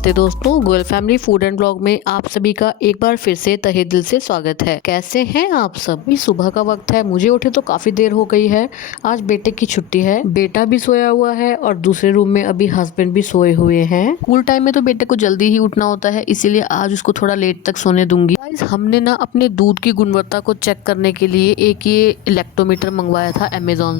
नमस्ते दोस्तों, Goyal family food and blog में आप सभी का एक बार फिर से तहे दिल से स्वागत है। कैसे हैं आप सब? अभी सुबह का वक्त है, मुझे उठे तो काफी देर हो गई है। आज बेटे की छुट्टी है, बेटा भी सोया हुआ है और दूसरे रूम में अभी हस्बैंड भी सोए हुए हैं। स्कूल टाइम में तो बेटे को जल्दी ही उठना होता है, इसीलिए आज उसको थोड़ा लेट तक सोने दूंगी। गाइस, हमने ना अपने दूध की गुणवत्ता को चेक करने के लिए एक ये लैक्टोमीटर मंगवाया था अमेजोन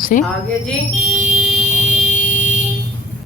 से। आगे जी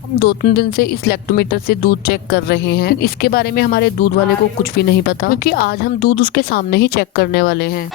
हम 2-3 दिन से इस लैक्टोमीटर से दूध चेक कर रहे हैं। इसके बारे में हमारे दूध वाले को कुछ भी नहीं पता, क्योंकि आज हम दूध उसके सामने ही चेक करने वाले हैं।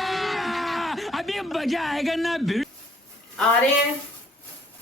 अभी मजा आएगा ना। आ रहे हैं।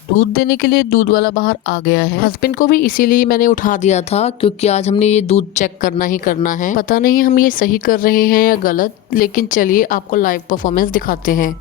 दूध देने के लिए दूध वाला बाहर आ गया है। हस्बैंड को भी इसीलिए मैंने उठा दिया था, क्योंकि आज हमने ये दूध चेक करना ही करना है। पता नहीं हम ये सही कर रहे हैं या गलत, लेकिन चलिए आपको लाइव परफॉर्मेंस दिखाते हैं।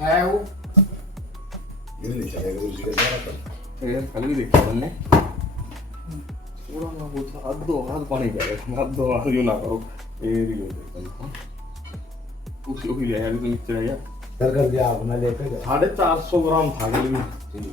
है वो ये नहीं चलेगा उसी के द्वारा कर। यार कल भी देखा हमने थोड़ा ना पूछा हाथ पानी कर रहे हाथ यूं ना करो ये रियो देखो उसी को लिया यार तो नीचे आया कर दिया आपने लेके जा 450 ग्राम था कल भी।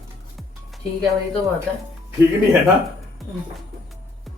ठीक है, वही तो बात है। ठीक नहीं है ना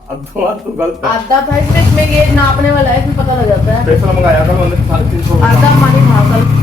तो गलत है। आधा था इसमें ये नापने वाला है, इसमें पता लग जाता है। पैसा मंगाया कल मैंने 350 आधा पानी था कल।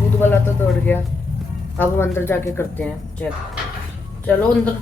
दूध वाला तो दौड़ गया। अब हम अंदर जाके करते हैं चेक। चलो अंदर।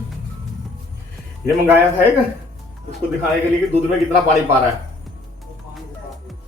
ये मंगाया था एक उसको दिखाने के लिए कि दूध में कितना पानी पा रहा है।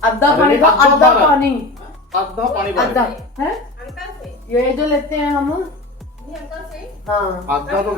आधा पानी का आधा पानी आधा पानी पा आधा रहा है। है ये जो लेते हैं हम। हाँ आधा तो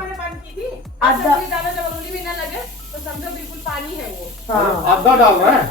आधा भी ना लगे तो समझो बिल्कुल पानी है वो। हाँ आधा डाल रहा है।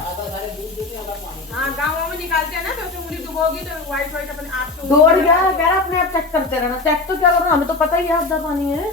हाँ, गाँव में निकालते हैं ना तो उंगली डुबोगी तो व्हाइट व्हाइट अपने आप से दौड़ गया। कह रहा अपने आप चेक करते रहना। चेक तो क्या करना, हमें तो पता ही है आधा पानी है।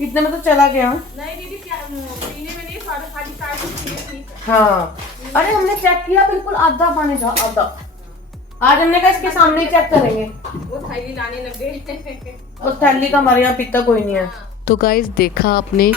इतने में तो चला गया। नहीं दीदी, पीने में नहीं, थोड़ा खाली काट के। हाँ अरे हमने चेक किया, बिल्कुल आधा पानी था आधा। आज हमने कहा इसके सामने ही चेक करेंगे। वो थैली लाने लग गए। उस थैली का हमारे यहाँ पीता कोई नहीं है। तो गाइस, देखा आपने,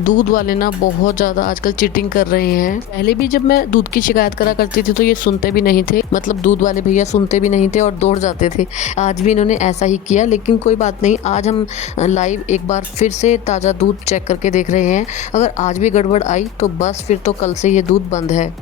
दूध वाले ना बहुत ज़्यादा आजकल चीटिंग कर रहे हैं। पहले भी जब मैं दूध की शिकायत करा करती थी तो ये सुनते भी नहीं थे, मतलब दूध वाले भैया सुनते भी नहीं थे और दौड़ जाते थे। आज भी इन्होंने ऐसा ही किया, लेकिन कोई बात नहीं, आज हम लाइव एक बार फिर से ताज़ा दूध चेक करके देख रहे हैं। अगर आज भी गड़बड़ आई तो बस फिर तो कल से ये दूध बंद है।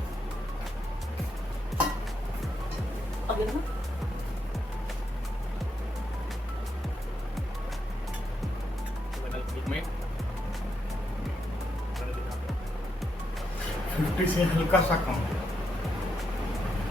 से हल्का सा कम,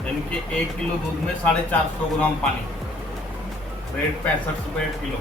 यानी कि 1 किलो दूध में 450 ग्राम पानी, रेट 65 रुपए किलो।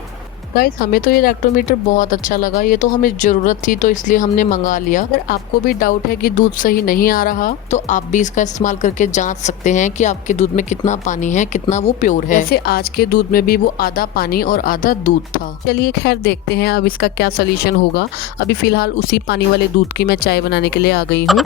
गाइस, हमें तो ये लैक्टोमीटर बहुत अच्छा लगा। ये तो हमें ज़रूरत थी तो इसलिए हमने मंगा लिया। अगर आपको भी डाउट है कि दूध सही नहीं आ रहा तो आप भी इसका इस्तेमाल करके जांच सकते हैं कि आपके दूध में कितना पानी है, कितना वो प्योर है। वैसे आज के दूध में भी वो आधा पानी और आधा दूध था। चलिए खैर देखते हैं अब इसका क्या सोल्यूशन होगा। अभी फिलहाल उसी पानी वाले दूध की मैं चाय बनाने के लिए आ गई हूँ।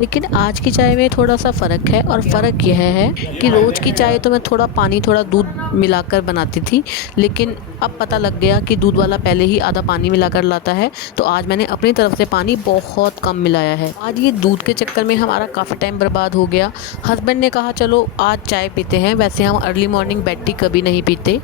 लेकिन आज की चाय में थोड़ा सा फ़र्क है, और फ़र्क यह है कि रोज़ की चाय तो मैं थोड़ा पानी थोड़ा दूध मिलाकर बनाती थी, लेकिन अब पता लग गया कि दूध वाला पहले ही आधा पानी मिलाकर लाता है, तो आज मैंने अपनी तरफ से पानी बहुत कम मिलाया है। आज ये दूध के चक्कर में हमारा काफ़ी टाइम बर्बाद हो गया। हस्बैंड ने कहा चलो आज चाय पीते हैं, वैसे हम अर्ली मॉर्निंग बेड टी कभी नहीं पीते।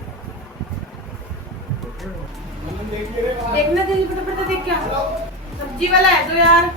देखना देख क्या सब्जी वाला है तो यार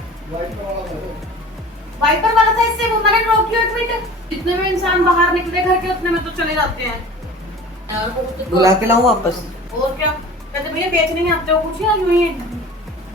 वाइपर वाला था, इससे वो मैंने रोक लिया। एक मिनट, जितने में इंसान बाहर निकले घर के उतने में तो चले जाते हैं। बुला के लाऊं वापस। और क्या कहते भैया, बेचने नहीं आते हो कुछ या यूं ही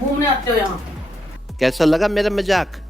घूमने आते हो यहाँ? कैसा लगा मेरा मजाक?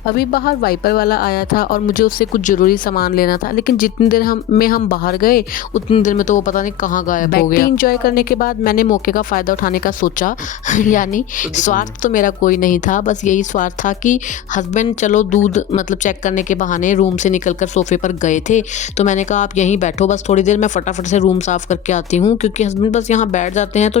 अभी बाहर वाइपर वाला आया था और मुझे उससे कुछ ज़रूरी सामान लेना था, लेकिन जितनी देर हम बाहर गए उतनी देर में तो वो पता नहीं कहाँ गायब हो गया। एंजॉय करने के बाद मैंने मौके का फ़ायदा उठाने का सोचा। यानी स्वार्थ तो मेरा कोई नहीं था, बस यही स्वार्थ था कि हस्बैंड चलो दूध मतलब चेक करने के बहाने रूम से निकलकर सोफे पर गए थे, तो मैंने कहा आप यहीं बैठो, बस थोड़ी देर मैं फटाफट से रूम साफ़ करके आती हूँ, क्योंकि हस्बैंड बस यहाँ बैठ जाते हैं तो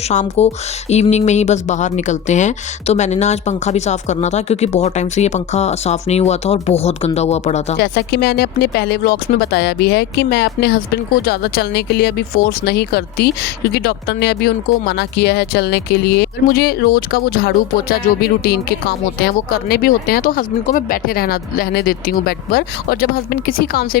शाम को इवनिंग में ही बस बाहर निकलते हैं। तो मैंने ना आज पंखा भी साफ़ करना था, क्योंकि बहुत टाइम से ये पंखा साफ नहीं हुआ था और बहुत गंदा हुआ पड़ा था। जैसा कि मैंने अपने पहले व्लॉग्स में बताया भी है कि मैं अपने हस्बैंड को ज़्यादा चलने के लिए अभी फोर्स नहीं करती, क्योंकि डॉक्टर ने अभी उनको मना किया है चलने के लिए। अगर मुझे रोज का वो झाड़ू पोछा जो भी रूटीन के काम होते हैं वो करने भी होते हैं तो हस्बैंड को मैं बैठे रहने देती हूँ बेड पर। और जब हस्बैंड किसी काम से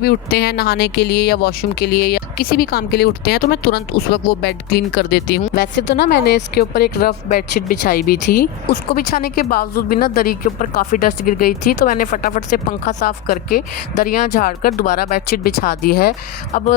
भी उठते हैं, नहाने के लिए या वॉशरूम के लिए या किसी भी काम के लिए उठते हैं, तो मैं तुरंत उस वक्त वो बेड क्लीन कर देती हूँ। वैसे तो ना मैंने इसके ऊपर एक रफ बेडशीट बिछाई भी थी, उसको बिछाने के बावजूद भी ना दरी के ऊपर काफ़ी डस्ट गिर गई थी, तो मैंने फटाफट से पंखा साफ करके दरियाँ झाड़ कर दोबारा बेडशीट बिछा दी है। अब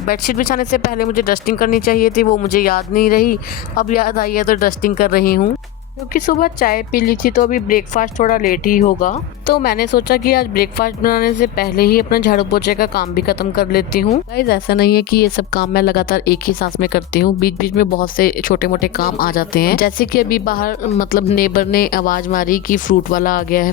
बेडशीट बिछाने से पहले मुझे डस्टिंग करनी चाहिए थी, वो मुझे याद नहीं रही, अब याद आई है तो डस्टिंग कर रही हूँ। क्योंकि सुबह चाय पी ली थी तो अभी ब्रेकफास्ट थोड़ा लेट ही होगा, तो मैंने सोचा कि आज ब्रेकफास्ट बनाने से पहले ही अपना झाड़ू पोछे का काम भी खत्म कर लेती हूँ। गाइस ऐसा नहीं है कि ये सब काम मैं लगातार एक ही सांस में करती हूँ, बीच बीच में बहुत से छोटे मोटे काम आ जाते हैं। जैसे कि अभी बाहर मतलब नेबर ने आवाज मारी कि फ्रूट वाला आ गया है,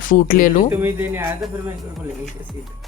फ्रूट ले लो। तुम्हें देने आया था, फिर मैं इधर को ले गई कैसे।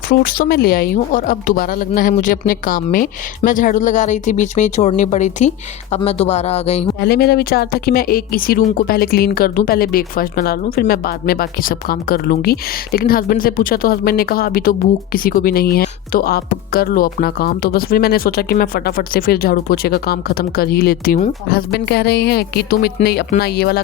फ्रूट्स तो मैं ले आई हूँ और अब दोबारा लगना है मुझे अपने काम में। मैं झाड़ू लगा रही थी, बीच में ही छोड़नी पड़ी थी, अब मैं दोबारा आ गई हूँ। पहले मेरा विचार था कि मैं एक इसी रूम को पहले क्लीन कर दूँ, पहले ब्रेकफास्ट बना लूँ, फिर मैं बाद में बाकी सब काम कर लूँगी। लेकिन हस्बैंड से पूछा तो हस्बैंड ने कहा अभी तो भूख किसी को भी नहीं है, तो आप कर लो अपना काम। तो बस फिर मैंने सोचा कि मैं फटाफट से फिर झाड़ू पोछे का काम खत्म कर ही लेती हूँ। हस्बैंड कह रहे हैं कि तुम इतने अपना ये वाला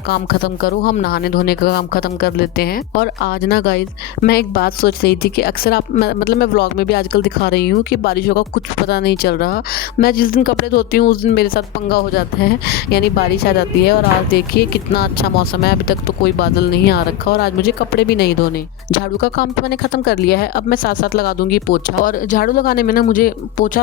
काम खत्म करो, हम नहाने धोने का काम खत्म कर लेते हैं। और आज ना गाइज मैं एक बात सोच रही थी कि अक्सर आप मतलब मैं व्लॉग में भी आजकल दिखा रही हूँ कि बारिशों का कुछ पता नहीं चल रहा। मैं जिस दिन कपड़े धोती हूँ उस दिन मेरे साथ पंगा हो जाता है, यानी बारिश आ जाती है। और आज देखिए कितना अच्छा मौसम है, अभी तक तो कोई बादल नहीं आ रखा और आज मुझे कपड़े भी नहीं धोने। झाड़ू का काम तो मैंने खत्म कर लिया है, अब मैं साथ साथ लगा दूंगी पोछा। और झाड़ू लगाने में ना मुझे पोछा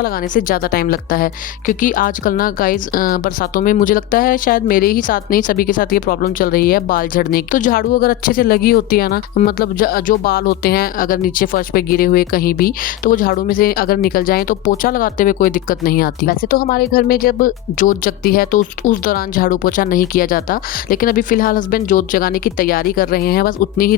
लगाने से ज़्यादा टाइम लगता है, क्योंकि आजकल ना गाइज बरसातों में मुझे लगता है शायद मेरे ही साथ नहीं सभी के साथ ये प्रॉब्लम चल रही है बाल झड़ने की। तो झाड़ू अगर अच्छे से लगी होती है ना, मतलब जो बाल होते हैं अगर नीचे फर्श पे गिरे हुए कहीं भी, तो वो झाड़ू में से अगर निकल जाए तो पोछा लगाते हुए कोई दिक्कत नहीं आती। वैसे तो हमारे घर में जब जोत जगती है तो उस दौरान झाड़ू पोछा नहीं किया जाता, लेकिन अभी फिलहाल हस्बैंड जोत जगाने की तैयारी कर रहे हैं, बस उतनी ही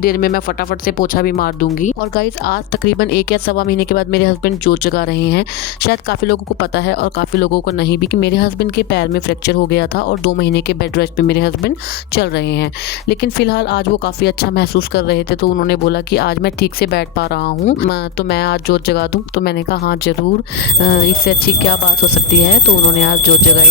देर में मैं फटाफट से पोछा भी मार दूंगी। और गाइज आज तकरीबन 1 या सवा महीने के बाद मेरे हस्बैंड जोत जगा रहे हैं। शायद काफ़ी लोगों को पता है और काफ़ी लोगों को नहीं भी कि मेरे हस्बैंड के पैर में फ्रैक्चर हो गया था और 2 महीने के बेड रेस्ट पे मेरे हस्बैंड चल रहे हैं। लेकिन फिलहाल आज वो काफ़ी अच्छा महसूस कर रहे थे, तो उन्होंने बोला कि आज मैं ठीक से बैठ पा रहा हूँ तो मैं आज जोत जगा दूँ। तो मैंने कहा हाँ ज़रूर, इससे अच्छी क्या बात हो सकती है। तो उन्होंने आज जोत जगाई।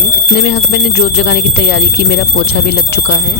इतने में हस्बैंड ने जोत जगाने की तैयारी की, मेरा पोछा भी लग चुका है।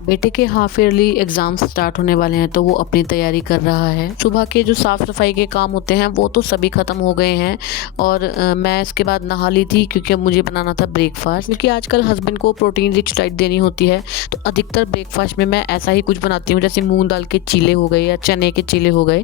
बेटे के हाफ ईयरली एग्जाम्स स्टार्ट होने वाले हैं, तो वो अपनी तैयारी कर रहा है। सुबह के जो साफ़ सफाई के काम होते हैं वो तो सभी ख़त्म हो गए हैं और मैं इसके बाद नहा ली थी, क्योंकि अब मुझे बनाना था ब्रेकफास्ट। क्योंकि आजकल हस्बैंड को प्रोटीन रिच डाइट देनी होती है, तो अधिकतर ब्रेकफास्ट में मैं ऐसा ही कुछ बनाती हूँ, जैसे मूंग दाल के चीले हो गए या चने के चीले हो गए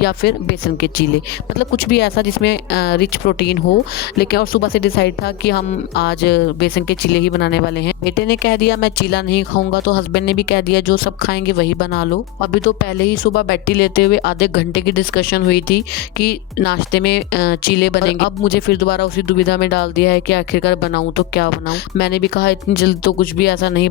या फिर बेसन के चीले, मतलब कुछ भी ऐसा जिसमें रिच प्रोटीन हो। लेकिन और सुबह से डिसाइड था कि हम आज बेसन के चीले ही बनाने वाले हैं। बेटे ने कह दिया मैं चीला नहीं खाऊंगा, तो हस्बैंड ने भी कह दिया जो सब खाएंगे वही बना लो। अभी तो पहले ही सुबह बैठी लेते हुए आधे घंटे की डिस्कशन हुई थी कि नाश्ते में चीले बनेंगे। अब मुझे फिर दोबारा उसी दुविधा में डाल दिया है कि आखिरकार बनाऊं तो क्या बनाऊं। मैंने भी कहा इतनी जल्दी तो कुछ भी ऐसा नहीं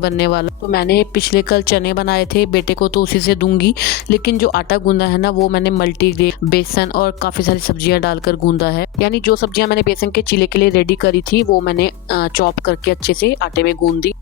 बनने वाला। तो मैंने पिछले कल चने बनाए थे, बेटे को तो उसी से दूंगी, लेकिन जो आटा गूंदा है ना वो मैंने मल्टीग्रेन बेसन और काफ़ी सारी सब्जियां डालकर गूंदा है। यानी जो सब्जियां मैंने बेसन के चीले के लिए रेडी करी थी वो मैंने चॉप करके अच्छे से आटे में गूंद दी।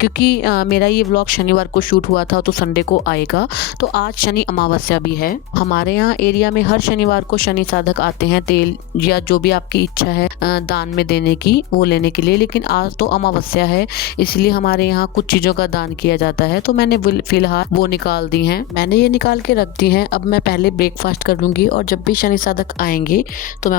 क्योंकि मेरा ये व्लॉग शनिवार को शूट हुआ था तो संडे को आएगा, तो आज शनि अमावस्या भी है। हमारे यहाँ एरिया में हर शनिवार को शनि साधक आते हैं तेल या जो भी आपकी इच्छा है दान में देने की वो लेने के लिए। लेकिन आज तो अमावस्या है, इसलिए हमारे यहाँ कुछ चीज़ों का दान किया जाता है, तो मैंने फिलहाल वो निकाल दी हैं। मैंने ये निकाल के रख दी हैं। अब मैं पहले ब्रेकफास्ट कर लूँगी और जब भी शनि साधक आएंगे तो मैं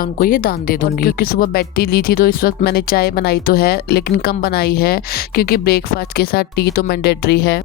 उनको ये दान दे दूँगी। क्योंकि सुबह बैठी ली थी तो इस वक्त मैंने चाय बनाई तो है, लेकिन कम बनाई है, क्योंकि ब्रेकफास्ट के साथ टी तो मैंडेटरी है।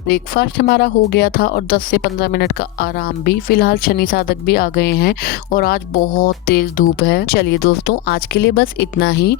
ब्रेकफास्ट हमारा हो गया था और 10 से 15 मिनट का आराम भी। फिलहाल शनि साधक भी आ गए हैं और आज बहुत तेज़ धूप है। चलिए दोस्तों, आज के लिए बस इतना ही।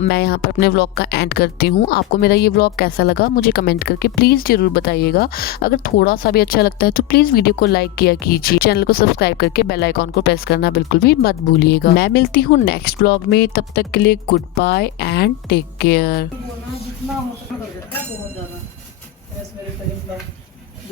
मैं यहाँ पर अपने व्लॉग का एंड करती हूँ। आपको मेरा ये व्लॉग कैसा लगा मुझे कमेंट करके प्लीज़ ज़रूर बताइएगा। अगर थोड़ा सा भी अच्छा लगता है तो प्लीज़ वीडियो को लाइक किया कीजिए, चैनल को सब्सक्राइब करके बेल आइकॉन को प्रेस करना बिल्कुल भी मत भूलिएगा। मैं मिलती हूँ नेक्स्ट व्लॉग में, तब तक के लिए goodbye and take care. जितना हो सके कर देता है बहुत ज़्यादा।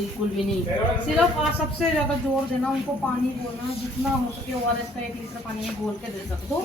बिल्कुल भी नहीं। सिर्फ आप सबसे ज्यादा जोर देना उनको, पानी बोलना जितना हो सके ORS का 1 लीटर पानी में घोल के दे सकते हो।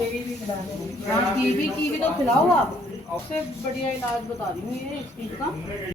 हाँ, कीवी तो खिलाओ आप, सबसे बढ़िया इलाज बता रही हूँ ये इस चीज का।